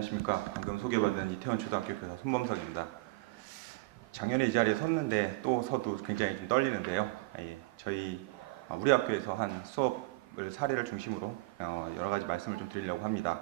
안녕하십니까. 방금 소개받은 이태원 초등학교 교사 손범석입니다. 작년에 이 자리에 섰는데 또 서도 굉장히 좀 떨리는데요. 저희 우리 학교에서 한 수업을 사례를 중심으로 여러 가지 말씀을 좀 드리려고 합니다.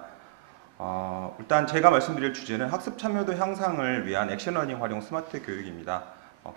일단 제가 말씀드릴 주제는 학습 참여도 향상을 위한 액션러닝 활용 스마트 교육입니다.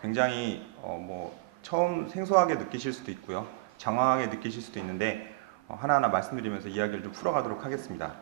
굉장히 처음 생소하게 느끼실 수도 있고요. 장황하게 느끼실 수도 있는데 하나하나 말씀드리면서 이야기를 좀 풀어가도록 하겠습니다.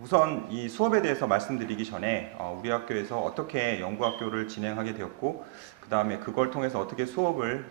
우선 이 수업에 대해서 말씀드리기 전에 우리 학교에서 어떻게 연구학교를 진행하게 되었고 그 다음에 그걸 통해서 어떻게 수업을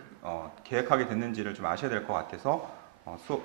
계획하게 됐는지를 좀 아셔야 될 것 같아서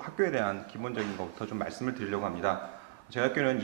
학교에 대한 기본적인 것부터 좀 말씀을 드리려고 합니다. 저희 학교는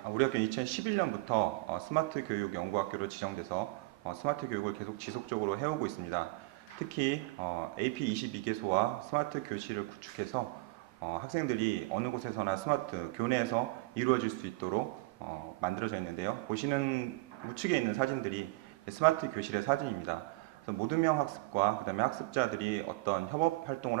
우리 학교는 2011년부터 스마트 교육 연구학교로 지정돼서 스마트 교육을 계속 지속적으로 해오고 있습니다. 특히 AP22개소와 스마트 교실을 구축해서 학생들이 어느 곳에서나 스마트 교내에서 이루어질 수 있도록 만들어져 있는데요. 보시는 우측에 있는 사진들이 스마트 교실의 사진입니다. 그래서 모두명 학습과 그 다음에 학습자들이 어떤 협업 활동을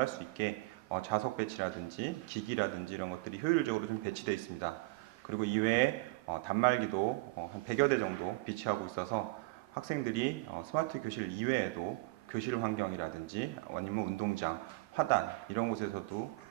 할 수 있게 좌석 배치라든지 기기라든지 이런 것들이 효율적으로 좀 배치되어 있습니다. 그리고 이외에 단말기도 한 100여 대 정도 비치하고 있어서 학생들이 스마트 교실 이외에도 교실 환경이라든지 아니면 운동장, 화단 이런 곳에서도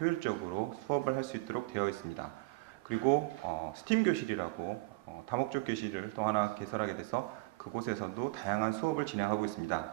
효율적으로 수업을 할 수 있도록 되어 있습니다. 그리고 스팀 교실이라고 다목적 교실을 또 하나 개설하게 돼서 그곳에서도 다양한 수업을 진행하고 있습니다.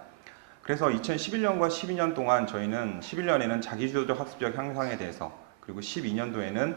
그래서 2011년과 12년 동안 저희는 11년에는 자기주도적 학습적 향상에 대해서 그리고 12년도에는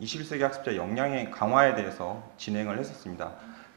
21세기 학습자 역량의 강화에 대해서 진행을 했었습니다.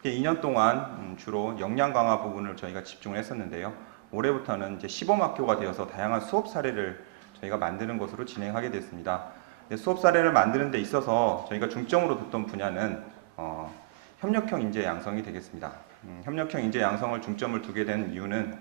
2년 동안 주로 역량 강화 부분을 저희가 집중을 했었는데요. 올해부터는 이제 시범학교가 되어서 다양한 수업 사례를 저희가 만드는 것으로 진행하게 됐습니다. 수업 사례를 만드는 데 있어서 저희가 중점으로 뒀던 분야는 협력형 인재 양성이 되겠습니다. 협력형 인재 양성을 중점을 두게 된 이유는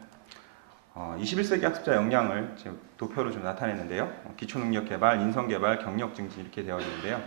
21세기 학습자 역량을 지금 도표로 좀 나타냈는데요. 기초능력 개발, 인성 개발, 경력 증진 이렇게 되어 있는데요.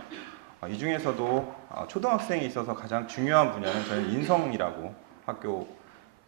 이 중에서도 초등학생에 있어서 가장 중요한 분야는 저는 인성이라고 학교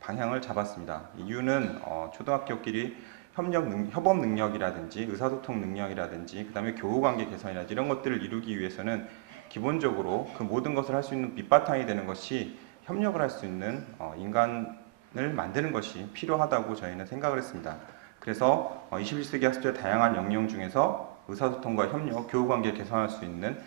방향을 잡았습니다. 이유는 초등학교끼리 협업 능력이라든지 의사소통 능력이라든지 그 다음에 교우관계 개선이라든지 이런 것들을 이루기 위해서는 기본적으로 그 모든 것을 할 수 있는 밑바탕이 되는 것이 협력을 할 수 있는 인간을 만드는 것이 필요하다고 저희는 생각을 했습니다. 그래서 21세기 학습자의 다양한 역량 중에서 의사소통과 협력, 교우관계를 개선할 수 있는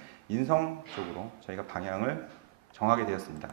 인성 쪽으로 저희가 방향을 정하게 되었습니다.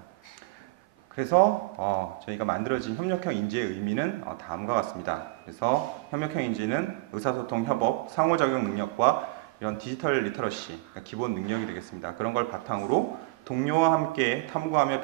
그래서 저희가 만들어진 협력형 인재의 의미는 다음과 같습니다. 그래서 협력형 인재는 의사소통, 협업, 상호작용 능력과 이런 디지털 리터러시, 그러니까 기본 능력이 되겠습니다. 그런 걸 바탕으로 동료와 함께 탐구하며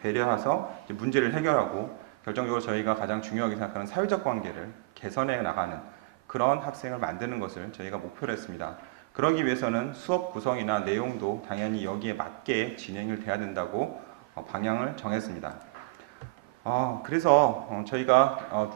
배려해서 문제를 해결하고 결정적으로 저희가 가장 중요하게 생각하는 사회적 관계를 개선해 나가는 그런 학생을 만드는 것을 저희가 목표로 했습니다. 그러기 위해서는 수업 구성이나 내용도 당연히 여기에 맞게 진행을 돼야 된다고 방향을 정했습니다. 그래서 저희가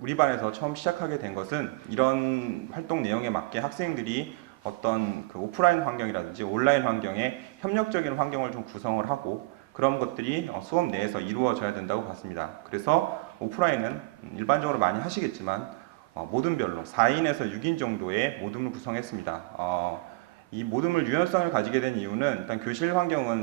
우리 반에서 처음 시작하게 된 것은 이런 활동 내용에 맞게 학생들이 어떤 그 오프라인 환경이라든지 온라인 환경에 협력적인 환경을 좀 구성을 하고 그런 것들이 수업 내에서 이루어져야 된다고 봤습니다. 그래서 오프라인은 일반적으로 많이 하시겠지만 모둠별로 4인에서 6인 정도의 모둠을 구성했습니다. 이 모둠을 유연성을 가지게 된 이유는 일단 교실 환경은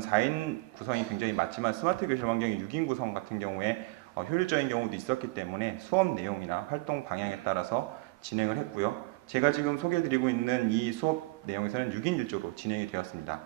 4인 구성이 굉장히 맞지만 스마트 교실 환경이 6인 구성 같은 경우에 효율적인 경우도 있었기 때문에 수업 내용이나 활동 방향에 따라서 진행을 했고요. 제가 지금 소개해드리고 있는 이 수업 내용에서는 6인 1조로 진행이 되었습니다.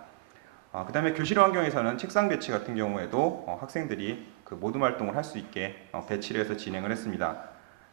그 다음에 교실 환경에서는 책상 배치 같은 경우에도 학생들이 그 모둠 활동을 할 수 있게 배치를 해서 진행을 했습니다.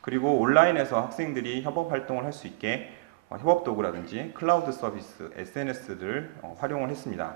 그리고 온라인에서 학생들이 협업 활동을 할 수 있게 협업 도구라든지 클라우드 서비스, SNS를 활용을 했습니다.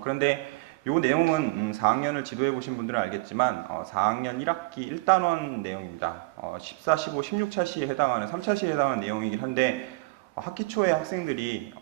그런데 이 내용은 4학년을 지도해 보신 분들은 알겠지만 4학년 1학기 1단원 내용입니다. 14, 15, 16차 시에 해당하는 3차 시에 해당하는 내용이긴 한데 학기 초에 학생들이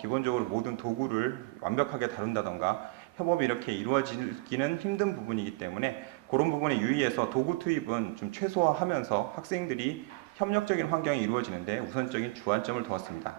기본적으로 모든 도구를 완벽하게 다룬다던가 협업이 이렇게 이루어지기는 힘든 부분이기 때문에 그런 부분에 유의해서 도구 투입은 좀 최소화하면서 학생들이 협력적인 환경이 이루어지는데 우선적인 주안점을 두었습니다.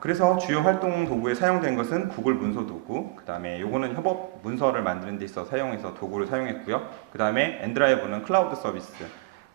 그래서 주요 활동 도구에 사용된 것은 구글 문서 도구, 그 다음에 요거는 협업 문서를 만드는 데 있어 사용해서 도구를 사용했고요. 그 다음에 엔드라이브는 클라우드 서비스,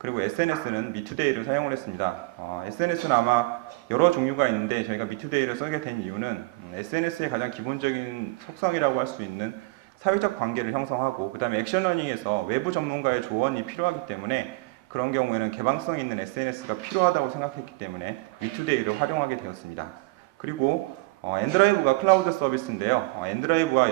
그리고 SNS는 미투데이를 사용을 했습니다. SNS는 아마 여러 종류가 있는데 저희가 미투데이를 쓰게 된 이유는 SNS의 가장 기본적인 속성이라고 할 수 있는 사회적 관계를 형성하고 그 다음에 액션러닝에서 외부 전문가의 조언이 필요하기 때문에 그런 경우에는 개방성 있는 SNS가 필요하다고 생각했기 때문에 미투데이를 활용하게 되었습니다. 그리고 엔드라이브가 클라우드 서비스인데요. 엔드라이브와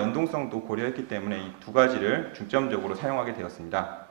연동성도 고려했기 때문에 이 두 가지를 중점적으로 사용하게 되었습니다.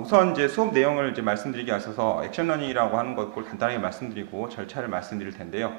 우선 이제 수업 내용을 이제 말씀드리기 앞서서 액션러닝이라고 하는 것을 간단하게 말씀드리고 절차를 말씀드릴 텐데요.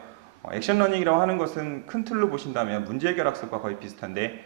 액션러닝이라고 하는 것은 큰 틀로 보신다면 문제해결학습과 거의 비슷한데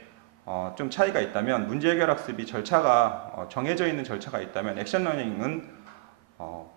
좀 차이가 있다면 문제해결학습이 절차가 정해져 있는 절차가 있다면 액션러닝은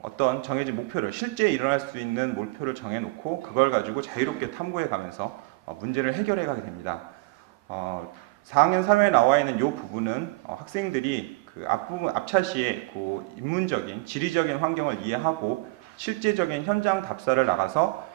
어떤 정해진 목표를 실제 일어날 수 있는 목표를 정해놓고 그걸 가지고 자유롭게 탐구해 가면서 문제를 해결해 가게 됩니다. 4학년 3회에 나와 있는 이 부분은 학생들이 그 앞부분 앞차시에 그 인문적인 지리적인 환경을 이해하고 실제적인 현장 답사를 나가서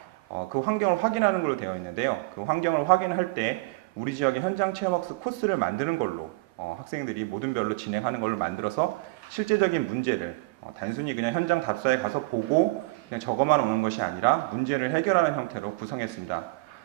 그 환경을 확인하는 걸로 되어 있는데요. 그 환경을 확인할 때 우리 지역의 현장 체험학습 코스를 만드는 걸로 학생들이 모든 별로 진행하는 걸로 만들어서 실제적인 문제를 단순히 그냥 현장 답사에 가서 보고 그냥 적어만 오는 것이 아니라 문제를 해결하는 형태로 구성했습니다.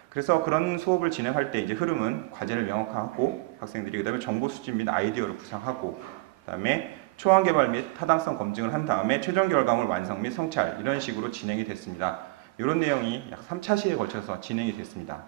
그래서 그런 수업을 진행할 때 이제 흐름은 과제를 명확화하고 학생들이 그다음에 정보 수집 및 아이디어를 구상하고 그다음에 초안 개발 및 타당성 검증을 한 다음에 최종 결과물 완성 및 성찰 이런 식으로 진행이 됐습니다. 이런 내용이 약 3차 시에 걸쳐서 진행이 됐습니다.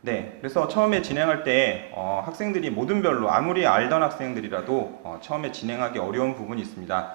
네, 그래서 처음에 진행할 때 학생들이 모든 별로 아무리 알던 학생들이라도 처음에 진행하기 어려운 부분이 있습니다.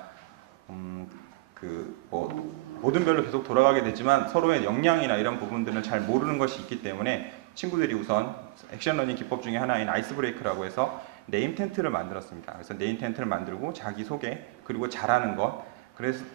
모든 별로 계속 돌아가게 되지만 서로의 역량이나 이런 부분들은 잘 모르는 것이 있기 때문에 친구들이 우선 액션러닝 기법 중에 하나인 아이스 브레이크라고 해서 네임 텐트를 만들었습니다. 그래서 네임 텐트를 만들고 자기소개 그리고 잘하는 것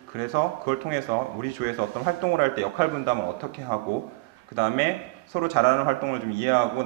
그래서 그걸 통해서 우리 조에서 어떤 활동을 할 때 역할 분담을 어떻게 하고 그 다음에 서로 잘하는 활동을 좀 이해하고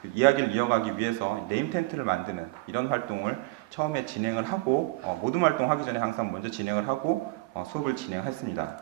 그 이야기를 이어가기 위해서 네임 텐트를 만드는 이런 활동을 처음에 진행을 하고 모든 활동하기 전에 항상 먼저 진행을 하고 수업을 진행했습니다.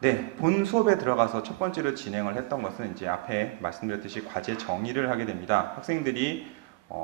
네, 본 수업에 들어가서 첫 번째로 진행을 했던 것은 이제 앞에 말씀드렸듯이 과제 정의를 하게 됩니다. 학생들이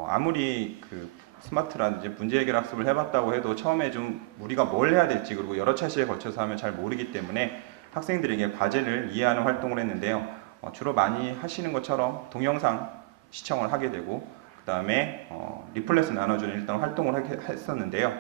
아무리 그 스마트라든지 문제 해결 학습을 해봤다고 해도 처음에 좀 우리가 뭘 해야 될지 그리고 여러 차시에 걸쳐서 하면 잘 모르기 때문에 학생들에게 과제를 이해하는 활동을 했는데요. 주로 많이 하시는 것처럼 동영상 시청을 하게 되고 그 다음에 리플렛을 나눠주는 일단 활동을 했었는데요.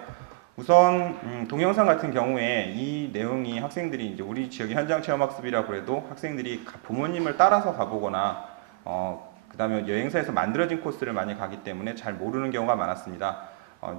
우선 동영상 같은 경우에 이 내용이 학생들이 이제 우리 지역의 현장 체험 학습이라고 해도 학생들이 부모님을 따라서 가보거나 그 다음에 여행사에서 만들어진 코스를 많이 가기 때문에 잘 모르는 경우가 많았습니다.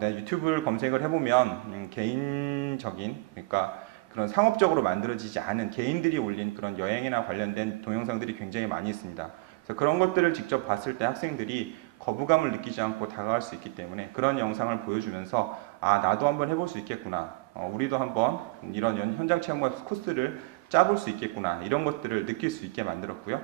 유튜브를 검색을 해보면 개인적인 그러니까 그런 상업적으로 만들어지지 않은 개인들이 올린 그런 여행이나 관련된 동영상들이 굉장히 많이 있습니다. 그래서 그런 것들을 직접 봤을 때 학생들이 거부감을 느끼지 않고 다가갈 수 있기 때문에 그런 영상을 보여주면서 나도 한번 해볼 수 있겠구나 우리도 한번 이런 현장 체험과 코스를 짜볼 수 있겠구나 이런 것들을 느낄 수 있게 만들었고요.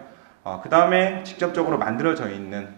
그 다음에 직접적으로 만들어져 있는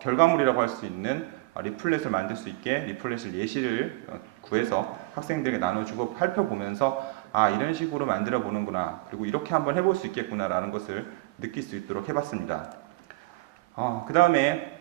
결과물이라고 할 수 있는 리플렛을 만들 수 있게 리플렛을 예시를 구해서 학생들에게 나눠주고 살펴보면서 이런 식으로 만들어 보는구나 그리고 이렇게 한번 해볼 수 있겠구나 라는 것을 느낄 수 있도록 해봤습니다. 그 다음에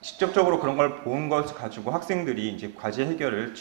직접적으로 그런 걸 본 것 가지고 학생들이 이제 과제 해결을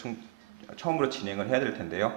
처음으로 진행을 해야 될 텐데요.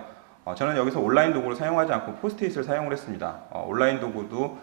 저는 여기서 온라인 도구를 사용하지 않고 포스트잇을 사용을 했습니다. 온라인 도구도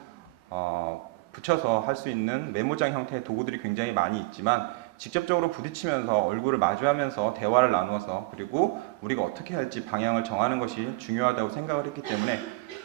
붙여서 할 수 있는 메모장 형태의 도구들이 굉장히 많이 있지만 직접적으로 부딪히면서 얼굴을 마주하면서 대화를 나누어서 그리고 우리가 어떻게 할지 방향을 정하는 것이 중요하다고 생각을 했기 때문에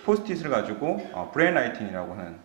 포스트잇을 가지고 브레인라이팅이라고 하는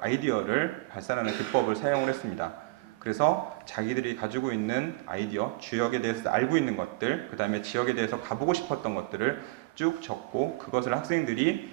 아이디어를 발산하는 기법을 사용을 했습니다. 그래서 자기들이 가지고 있는 아이디어, 지역에 대해서 알고 있는 것들, 그 다음에 지역에 대해서 가보고 싶었던 것들을 쭉 적고 그것을 학생들이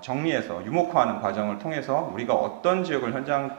정리해서 유목화하는 과정을 통해서 우리가 어떤 지역을 현장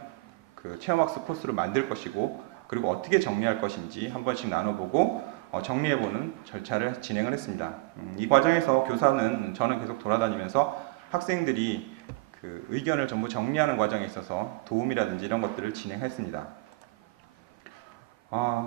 체험학습 코스로 만들 것이고 그리고 어떻게 정리할 것인지 한 번씩 나눠보고 정리해보는 절차를 진행을 했습니다. 이 과정에서 교사는 저는 계속 돌아다니면서 학생들이 그 의견을 전부 정리하는 과정에 있어서 도움이라든지 이런 것들을 진행했습니다.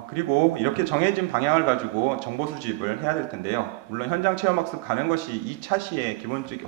그리고 이렇게 정해진 방향을 가지고 정보 수집을 해야 될 텐데요. 물론 현장 체험학습 가는 것이 2차 시의 기본적인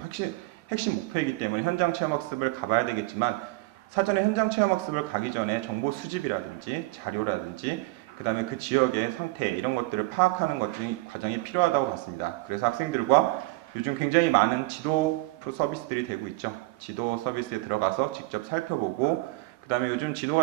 핵심 목표이기 때문에 현장 체험학습을 가봐야 되겠지만 사전에 현장 체험학습을 가기 전에 정보 수집이라든지 자료라든지 그 다음에 그 지역의 상태 이런 것들을 파악하는 과정이 필요하다고 봤습니다. 그래서 학생들과 요즘 굉장히 많은 지도 서비스들이 되고 있죠. 지도 서비스에 들어가서 직접 살펴보고 그 다음에 요즘 지도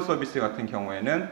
서비스 같은 경우에는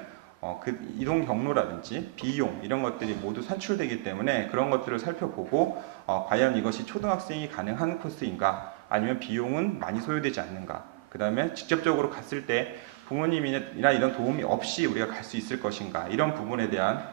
그 이동 경로라든지 비용 이런 것들이 모두 산출되기 때문에 그런 것들을 살펴보고 과연 이것이 초등학생이 가능한 코스인가 아니면 비용은 많이 소요되지 않는가 그 다음에 직접적으로 갔을 때 부모님이나 이런 도움이 없이 우리가 갈 수 있을 것인가 이런 부분에 대한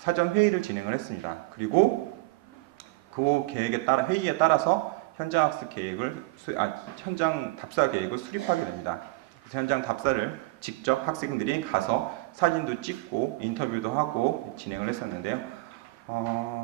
사전 회의를 진행을 했습니다. 그리고 그 회의에 따라서 현장 답사 계획을 수립하게 됩니다. 그래서 현장 답사를 직접 학생들이 가서 사진도 찍고 인터뷰도 하고 진행을 했었는데요.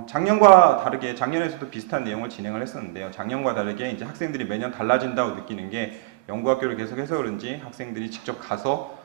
작년과 다르게 작년에서도 비슷한 내용을 진행을 했었는데요. 작년과 다르게 이제 학생들이 매년 달라진다고 느끼는 게 연구학교를 계속해서 그런지 학생들이 직접 가서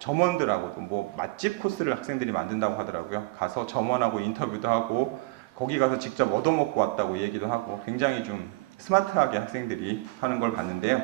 점원들하고도 뭐 맛집 코스를 학생들이 만든다고 하더라고요. 가서 점원하고 인터뷰도 하고 거기 가서 직접 얻어먹고 왔다고 얘기도 하고 굉장히 좀 스마트하게 학생들이 하는 걸 봤는데요.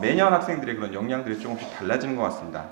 매년 학생들의 그런 역량들이 조금씩 달라지는 것 같습니다.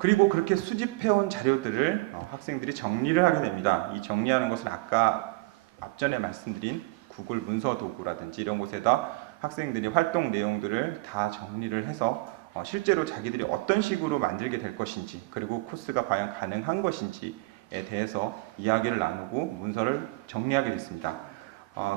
그리고 그렇게 수집해온 자료들을 학생들이 정리를 하게 됩니다. 이 정리하는 것은 아까 앞전에 말씀드린 구글 문서 도구라든지 이런 곳에다 학생들이 활동 내용들을 다 정리를 해서 실제로 자기들이 어떤 식으로 만들게 될 것인지 그리고 코스가 과연 가능한 것인지에 대해서 이야기를 나누고 문서를 정리하게 됐습니다.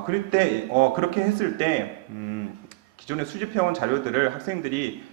그렇게 했을 때 기존에 수집해온 자료들을 학생들이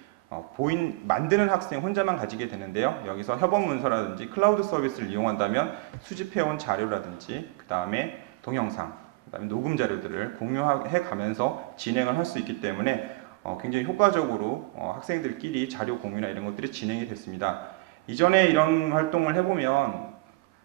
만드는 학생 혼자만 가지게 되는데요. 여기서 협업 문서라든지 클라우드 서비스를 이용한다면 수집해온 자료라든지 그 다음에 동영상, 그 다음에 녹음 자료들을 공유해 가면서 진행을 할 수 있기 때문에 굉장히 효과적으로 학생들끼리 자료 공유나 이런 것들이 진행이 됐습니다. 이전에 이런 활동을 해보면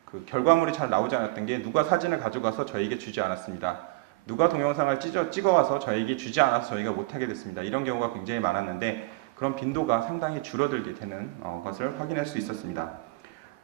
그 결과물이 잘 나오지 않았던 게 누가 사진을 가져가서 저에게 주지 않았습니다. 누가 동영상을 찍어와서 저에게 주지 않아서 저희가 못하게 됐습니다. 이런 경우가 굉장히 많았는데 그런 빈도가 상당히 줄어들게 되는 것을 확인할 수 있었습니다.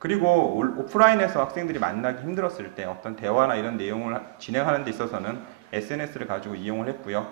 그리고 오프라인에서 학생들이 만나기 힘들었을 때 어떤 대화나 이런 내용을 진행하는 데 있어서는 SNS를 가지고 이용을 했고요.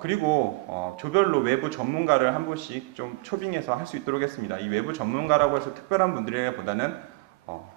그리고 조별로 외부 전문가를 한 분씩 좀 초빙해서 할 수 있도록 했습니다. 이 외부 전문가라고 해서 특별한 분들이라기보다는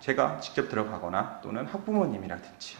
제가 직접 들어가거나 또는 학부모님이라든지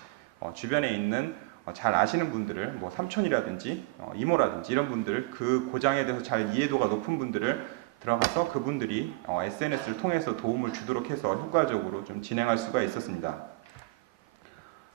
주변에 있는 잘 아시는 분들을 뭐 삼촌이라든지 이모라든지 이런 분들 그 고장에 대해서 잘 이해도가 높은 분들을 들어가서 그분들이 SNS를 통해서 도움을 주도록 해서 효과적으로 좀 진행할 수가 있었습니다.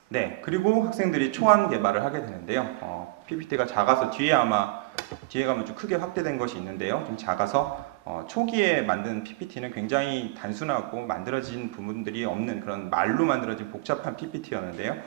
네, 그리고 학생들이 초안 개발을 하게 되는데요. PPT가 작아서 뒤에 가면 좀 크게 확대된 것이 있는데요. 좀 작아서 초기에 만든 PPT는 굉장히 단순하고 만들어진 부분들이 없는 그런 말로 만들어진 복잡한 PPT였는데요.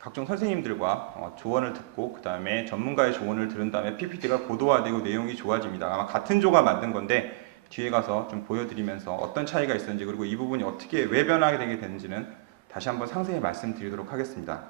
각종 선생님들과 조언을 듣고 그 다음에 전문가의 조언을 들은 다음에 PPT가 고도화되고 내용이 좋아집니다. 아마 같은 조가 만든 건데 뒤에 가서 좀 보여드리면서 어떤 차이가 있었는지 그리고 이 부분이 왜 변하게 되게 되는지는 다시 한번 상세히 말씀드리도록 하겠습니다.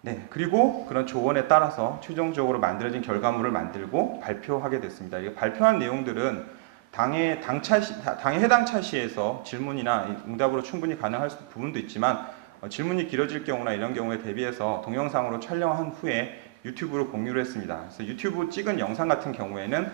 네, 그리고 그런 조언에 따라서 최종적으로 만들어진 결과물을 만들고 발표하게 됐습니다. 이 발표한 내용들은 당의 해당 차시에서 질문이나 응답으로 충분히 가능할 부분도 있지만 질문이 길어질 경우나 이런 경우에 대비해서 동영상으로 촬영한 후에 유튜브로 공유를 했습니다. 그래서 유튜브 찍은 영상 같은 경우에는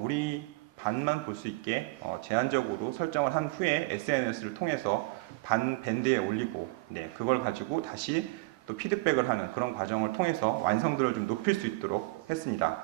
우리 반만 볼 수 있게 제한적으로 설정을 한 후에 SNS를 통해서 반 밴드에 올리고 그걸 가지고 다시 또 피드백을 하는 그런 과정을 통해서 완성도를 좀 높일 수 있도록 했습니다.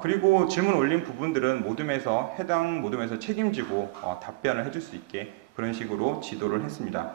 그리고 질문 올린 부분들은 해당 모둠에서 책임지고 답변을 해줄 수 있게 그런 식으로 지도를 했습니다.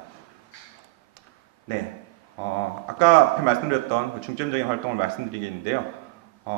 네, 아까 앞에 말씀드렸던 그 중점적인 활동을 말씀드리겠는데요.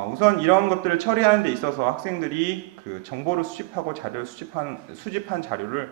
우선 이런 것들을 처리하는 데 있어서 학생들이 그 정보를 수집하고 수집한 자료를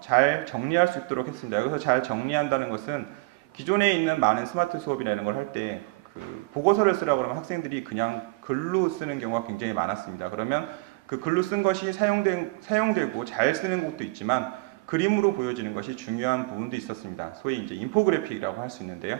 잘 정리할 수 있도록 했습니다. 여기서 잘 정리한다는 것은 기존에 있는 많은 스마트 수업이나 이런 걸 할 때 그 보고서를 쓰라고 그러면 학생들이 그냥 글로 쓰는 경우가 굉장히 많았습니다. 그러면 그 글로 쓴 것이 사용되고 잘 쓰는 것도 있지만 그림으로 보여지는 것이 중요한 부분도 있었습니다. 소위 이제 인포그래픽이라고 할 수 있는데요.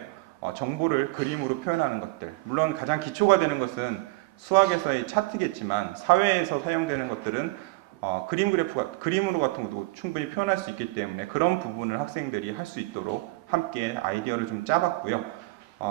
정보를 그림으로 표현하는 것들. 물론 가장 기초가 되는 것은 수학에서의 차트겠지만 사회에서 사용되는 것들은 그림으로 같은 것도 충분히 표현할 수 있기 때문에 그런 부분을 학생들이 할 수 있도록 함께 아이디어를 좀 짜봤고요.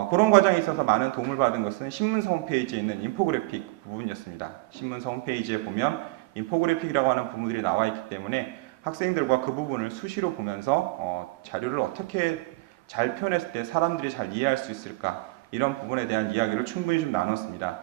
그런 과정에 있어서 많은 도움을 받은 것은 신문서 홈페이지에 있는 인포그래픽 부분이었습니다. 신문서 홈페이지에 보면 인포그래픽이라고 하는 부분들이 나와 있기 때문에 학생들과 그 부분을 수시로 보면서 자료를 어떻게 잘 표현했을 때 사람들이 잘 이해할 수 있을까, 이런 부분에 대한 이야기를 충분히 좀 나눴습니다.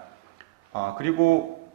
그리고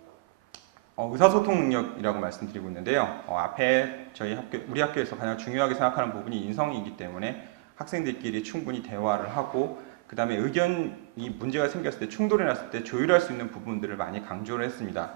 의사소통 능력이라고 말씀드리고 있는데요. 앞에 우리 학교에서 가장 중요하게 생각하는 부분이 인성이기 때문에 학생들끼리 충분히 대화를 하고, 그 다음에 의견이 문제가 생겼을 때, 충돌이 났을 때 조율할 수 있는 부분들을 많이 강조를 했습니다.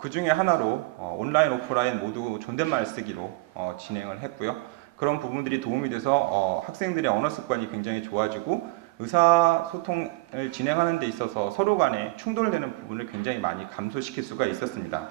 그 중에 하나로 온라인, 오프라인 모두 존댓말 쓰기로 진행을 했고요. 그런 부분들이 도움이 돼서 학생들의 언어 습관이 굉장히 좋아지고, 의사소통을 진행하는 데 있어서 서로 간에 충돌되는 부분을 굉장히 많이 감소시킬 수가 있었습니다.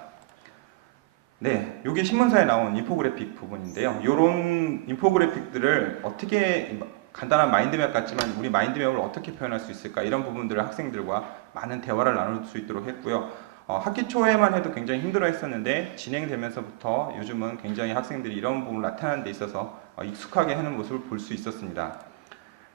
네, 이게 신문사에 나온 인포그래픽 부분인데요. 이런 인포그래픽들을 어떻게, 간단한 마인드맵 같지만 우리 마인드맵을 어떻게 표현할 수 있을까, 이런 부분들을 학생들과 많은 대화를 나눌 수 있도록 했고요. 학기 초에만 해도 굉장히 힘들어 했었는데 진행되면서부터 요즘은 굉장히 학생들이 이런 부분을 나타내는 데 있어서 익숙하게 하는 모습을 볼 수 있었습니다.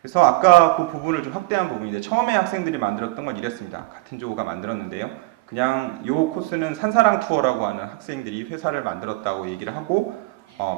그래서 아까 그 부분을 좀 확대한 부분인데, 처음에 학생들이 만들었던 건 이랬습니다. 같은 조가 만들었는데요. 그냥 이 코스는 산사랑 투어라고 하는 학생들이 회사를 만들었다고 얘기를 하고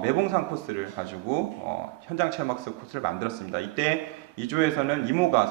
매봉산 코스를 가지고 현장 체험학습 코스를 만들었습니다. 이때 이 조에서는 이모가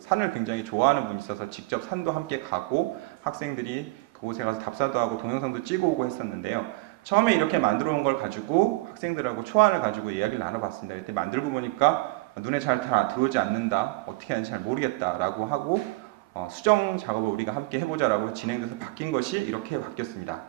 산을 굉장히 좋아하는 분이 있어서 직접 산도 함께 가고 학생들이 그곳에 가서 답사도 하고 동영상도 찍어 오고 했었는데요. 처음에 이렇게 만들어 온 걸 가지고 학생들하고 초안을 가지고 이야기를 나눠봤습니다. 이때 만들고 보니까 눈에 잘 들어오지 않는다, 어떻게 하는지 잘 모르겠다라고 하고 수정 작업을 우리가 함께 해보자라고 진행돼서 바뀐 것이 이렇게 바뀌었습니다.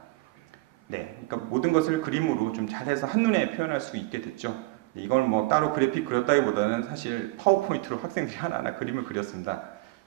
네, 그러니까 모든 것을 그림으로 좀 잘해서 한눈에 표현할 수 있게 됐죠. 이걸 뭐 따로 그래픽 그렸다기보다는 사실 파워포인트로 학생들이 하나하나 그림을 그렸습니다.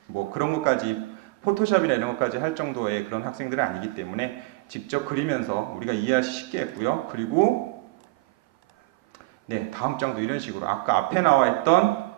뭐 그런 것까지 포토샵이나 이런 것까지 할 정도의 그런 학생들은 아니기 때문에 직접 그리면서 우리가 이해하기 쉽게 했고요. 그리고 네, 다음 장도 이런 식으로 아까 앞에 나와 있던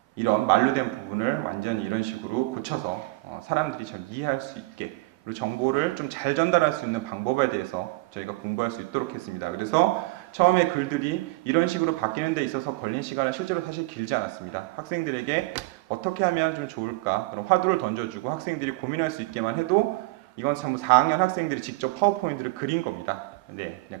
이런 말로 된 부분을 완전히 이런 식으로 고쳐서 사람들이 잘 이해할 수 있게, 그리고 정보를 좀 잘 전달할 수 있는 방법에 대해서 저희가 공부할 수 있도록 했습니다. 그래서 처음에 글들이 이런 식으로 바뀌는 데 있어서 걸린 시간은 실제로 사실 길지 않았습니다. 학생들에게 어떻게 하면 좀 좋을까, 그런 화두를 던져주고 학생들이 고민할 수 있게만 해도, 이건 전부 4학년 학생들이 직접 파워포인트를 그린 겁니다. 네, 그냥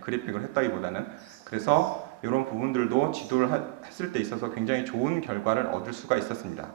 그래픽을 했다기보다는. 그래서 이런 부분들도 지도를 했을 때 있어서 굉장히 좋은 결과를 얻을 수가 있었습니다.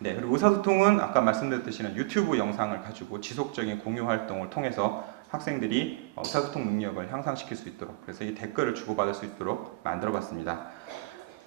네, 그리고 의사소통은 아까 말씀드렸듯이 유튜브 영상을 가지고 지속적인 공유 활동을 통해서 학생들이 의사소통 능력을 향상시킬 수 있도록, 그래서 이 댓글을 주고받을 수 있도록 만들어봤습니다.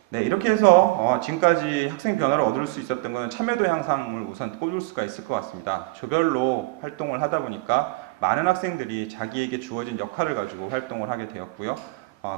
네, 이렇게 해서 지금까지 학생 변화를 얻을 수 있었던 것은 참여도 향상을 우선 꼽을 수가 있을 것 같습니다. 조별로 활동을 하다 보니까 많은 학생들이 자기에게 주어진 역할을 가지고 활동을 하게 되었고요.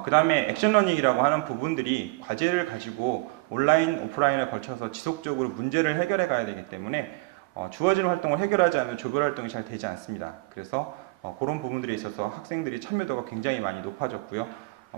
그 다음에 액션러닝이라고 하는 부분들이 과제를 가지고 온라인, 오프라인에 걸쳐서 지속적으로 문제를 해결해 가야 되기 때문에 주어진 활동을 해결하지 않으면 조별 활동이 잘 되지 않습니다. 그래서 그런 부분들에 있어서 학생들이 참여도가 굉장히 많이 높아졌고요.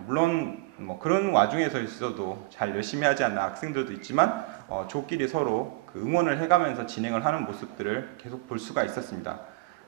물론 뭐 그런 와중에서 있어도 잘 열심히 하지 않는 학생들도 있지만 조끼리 서로 그 응원을 해가면서 진행을 하는 모습들을 계속 볼 수가 있었습니다.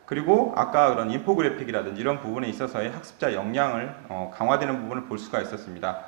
그리고 아까 그런 인포그래픽이라든지 이런 부분에 있어서의 학습자 역량을 강화되는 부분을 볼 수가 있었습니다.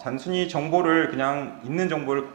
단순히 정보를 그냥 있는 정보를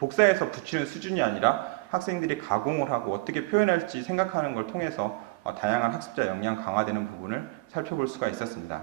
복사해서 붙이는 수준이 아니라 학생들이 가공을 하고 어떻게 표현할지 생각하는 걸 통해서 다양한 학습자 역량 강화되는 부분을 살펴볼 수가 있었습니다.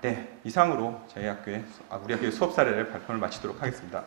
네, 이상으로 우리 학교의 수업 사례를 발표를 마치도록 하겠습니다.